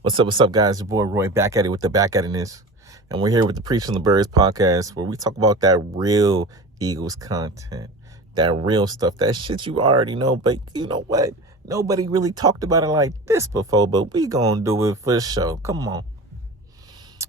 What's up, guys? Your boy Roy back at it with the back at itness. And we're here with the Preaching the Birds podcast where we talk about that real Eagles content, that real stuff, that shit you already know. But you know what? Nobody really talked about it like this before, but we gonna do it for the show. Come on.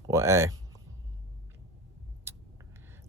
Well, hey,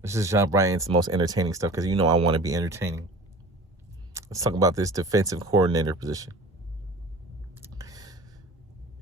let's just jump right into the most entertaining stuff because you know I want to be entertaining. Let's talk about this defensive coordinator position.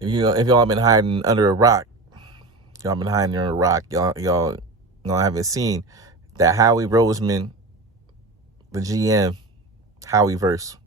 If y'all been hiding under a rock, y'all haven't seen that Howie Roseman, the GM, Howie verse,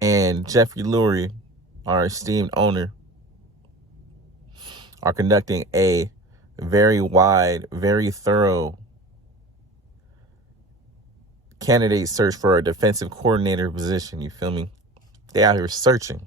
and Jeffrey Lurie, our esteemed owner, are conducting a very wide, very thorough candidate search for a defensive coordinator position. You feel me? They out here searching.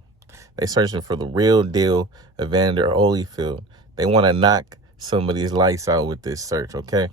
They searching for the real deal Evander Holyfield. They want to knock some of these lights out with this search, okay?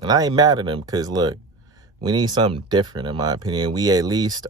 And I ain't mad at them because, look, we need something different, in my opinion. We at least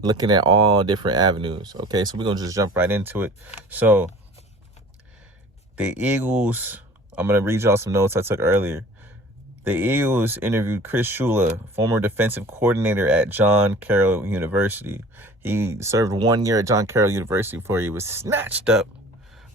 looking at all different avenues, okay? So we're going to just jump right into it. So the Eagles, I'm going to read y'all some notes I took earlier. The Eagles interviewed Chris Shula, former defensive coordinator at John Carroll University. He served 1 year at John Carroll University before he was snatched up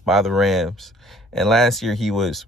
by the Rams. And last year he was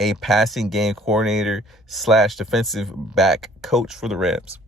a passing game coordinator / defensive back coach for the Rams.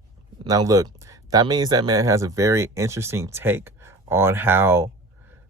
Now look, that means that man has a very interesting take on how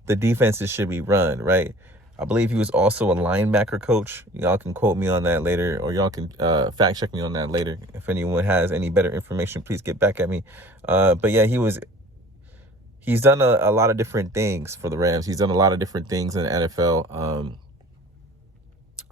the defenses should be run, right? I believe he was also a linebacker coach. Y'all can quote me on that later, or y'all can fact check me on that later. If anyone has any better information, please get back at me. But yeah, he's done a lot of different things for the Rams. He's done a lot of different things in the NFL.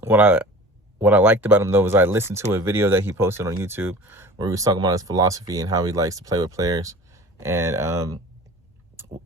What I liked about him, though, was I listened to a video that he posted on YouTube where he was talking about his philosophy and how he likes to play with players. And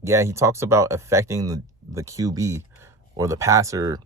yeah, he talks about affecting the QB or the passer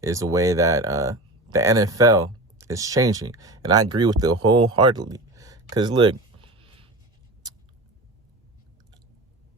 is the way that the NFL is changing. And I agree with it wholeheartedly. Because, look,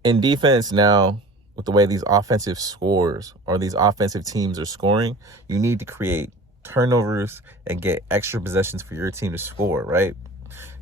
in defense now, with the way these offensive scores or these offensive teams are scoring, you need to create turnovers and get extra possessions for your team to score, right?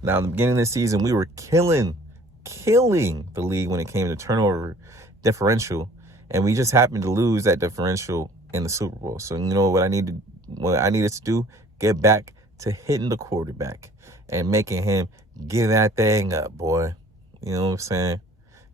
Now, in the beginning of the season, we were killing the league when it came to turnover differential, and we just happened to lose that differential in the Super Bowl. So, you know what I needed to do? Get back to hitting the quarterback and making him get that thing up, boy. You know what I'm saying?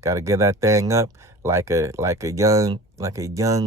Got to get that thing up like a young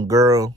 girl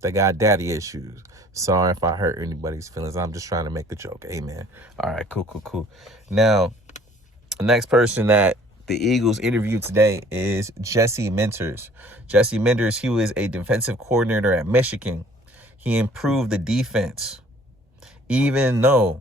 that got daddy issues. Sorry if I hurt anybody's feelings. I'm just trying to make a joke. Amen. All right, cool. Now, the next person that the Eagles interviewed today is Jesse Minters. Jesse Minters, he was a defensive coordinator at Michigan. He improved the defense, even though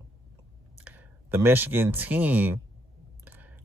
the Michigan team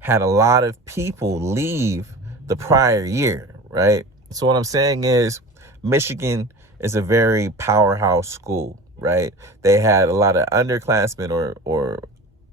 had a lot of people leave the prior year, right? So what I'm saying is Michigan is a very powerhouse school, right? They had a lot of underclassmen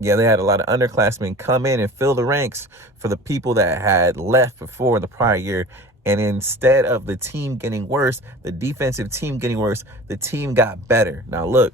they had a lot of underclassmen come in and fill the ranks for the people that had left before the prior year. And instead of the team getting worse, the defensive team getting worse, the team got better. Now, look,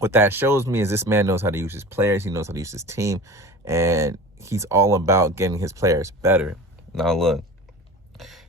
what that shows me is this man knows how to use his players. He knows how to use his team. And he's all about getting his players better. Now, look,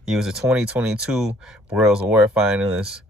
he was a 2022 World's Award finalist,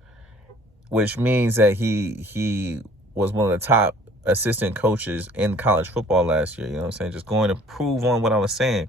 which means that he was one of the top assistant coaches in college football last year. You know what I'm saying? Just going to prove on what I was saying.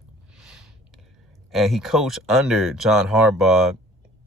And he coached under John Harbaugh,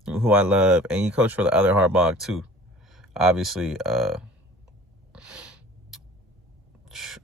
who I love, and he coached for the other Harbaugh too. Obviously,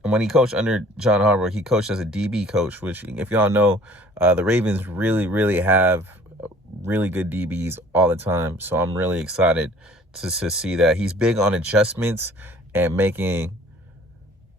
when he coached under John Harbaugh, he coached as a DB coach, which, if y'all know, the Ravens really have really good DBs all the time. So I'm really excited to see that. He's big on adjustments and making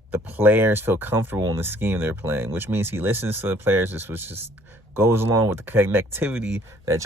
the players feel comfortable in the scheme they're playing, which means he listens to the players. This was just goes along with the connectivity that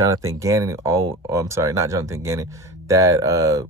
that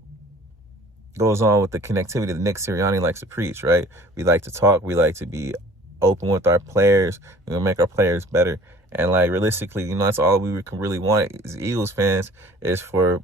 goes on with the connectivity that Nick Sirianni likes to preach, right? We like to talk. We like to be open with our players. We're going to make our players better. And like realistically, you know, that's all we can really want as Eagles fans, is for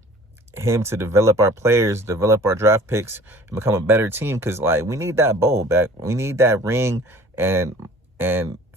him to develop our players, develop our draft picks, and become a better team. Because like we need that bowl back, we need that ring, and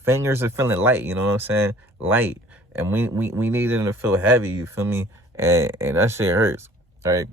fingers are feeling light. You know what I'm saying? Light, and we need them to feel heavy. You feel me? And that shit hurts. All right.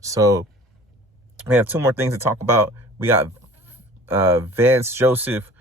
So we have two more things to talk about. We got Vance Joseph,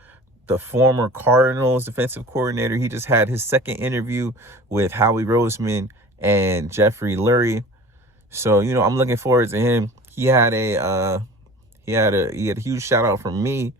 the former Cardinals defensive coordinator. He just had his second interview with Howie Roseman and Jeffrey Lurie. So, you know, I'm looking forward to him. He had a huge shout out from me,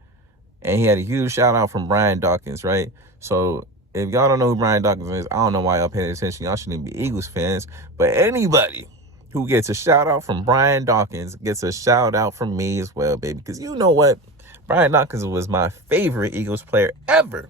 and he had a huge shout out from Brian Dawkins, right? So if y'all don't know who Brian Dawkins is, I don't know why y'all paying attention. Y'all shouldn't be Eagles fans. But anybody who gets a shout out from Brian Dawkins gets a shout out from me as well, baby. Because you know what? Brian Dawkins was my favorite Eagles player ever.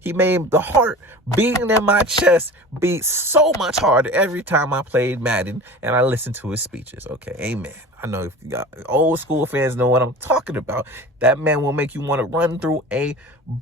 He made the heart beating in my chest beat so much harder every time I played Madden and I listened to his speeches. Okay, amen. I know if y'all old school fans know what I'm talking about. That man will make you want to run through a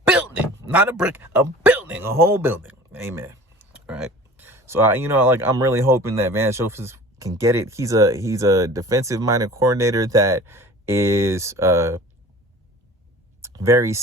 building, not a brick, a building, a whole building. Amen. All right. So, you know, like I'm really hoping that Vance Joseph can get it. He's a defensive minded coordinator that is very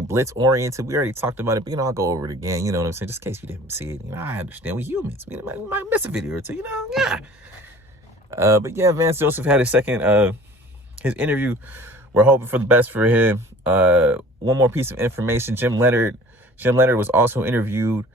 blitz oriented. We already talked about it, but you know, I'll go over it again. You know what I'm saying? Just in case you didn't see it. You know, I understand. We humans. We might miss a video or two. You know, yeah. But yeah, Vance Joseph had his second his interview. We're hoping for the best for him. One more piece of information: Jim Leonard was also interviewed.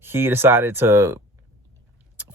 He decided to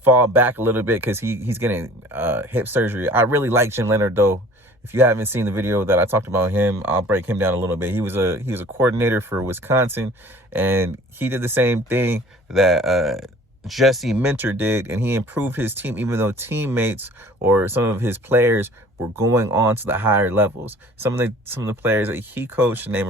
fall back a little bit because he's getting hip surgery. I really like Jim Leonard though. If you haven't seen the video that I talked about him, I'll break him down a little bit. He was a coordinator for Wisconsin, and he did the same thing that Jesse Minter did, and he improved his team even though teammates or some of his players were going on to the higher levels. Some of the players that he coached, to name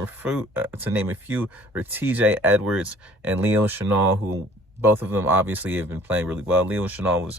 a few, were T.J. Edwards and Leo Chenal, who both of them obviously have been playing really well. Leo Chenal was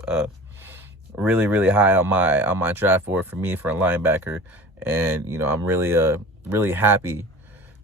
really high on my draft board for me for a linebacker, and you know, I'm really happy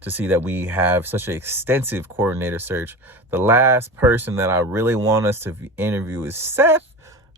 to see that we have such an extensive coordinator search. The last person that I really want us to interview is Seth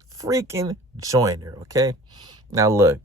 freaking Joyner. Okay, now look,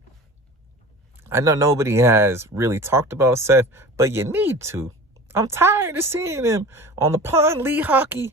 I know nobody has really talked about Seth, but you need to. I'm tired of seeing him on the Pond League Hockey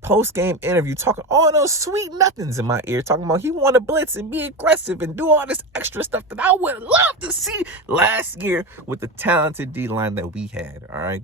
post-game interview talking all those sweet nothings in my ear, talking about he want to blitz and be aggressive and do all this extra stuff that I would love to see last year with the talented D-line that we had. All right.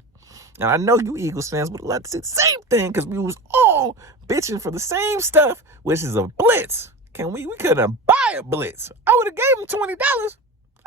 Now I know you Eagles fans would love to see the same thing because we was all bitching for the same stuff, which is a blitz. We couldn't buy a blitz. I would have gave him $20.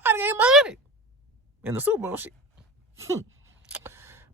I'd have gave him $100 in the Super Bowl shit.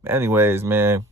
Anyways, man.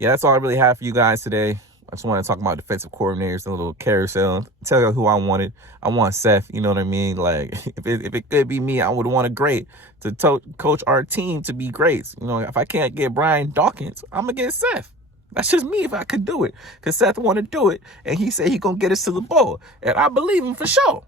Yeah, that's all I really have for you guys today. I just want to talk about defensive coordinators, a little carousel, tell you who I wanted. I want Seth, you know what I mean? Like, if it could be me, I would want a great to coach our team to be greats. You know, if I can't get Brian Dawkins, I'm going to get Seth. That's just me if I could do it. Because Seth want to do it, and he said he going to get us to the bowl. And I believe him for sure.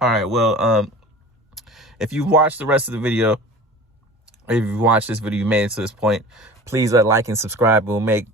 All right, well, if you've watched the rest of the video, or if you've watched this video, you made it to this point, please like and subscribe. It will make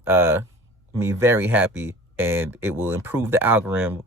me very happy, and it will improve the algorithm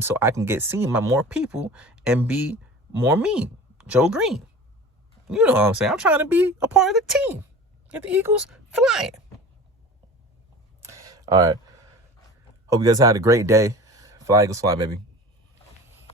so I can get seen by more people and be more me, Joe Green. You know what I'm saying? I'm trying to be a part of the team. Get the Eagles flying. All right. Hope you guys had a great day. Fly, Eagles, fly, baby.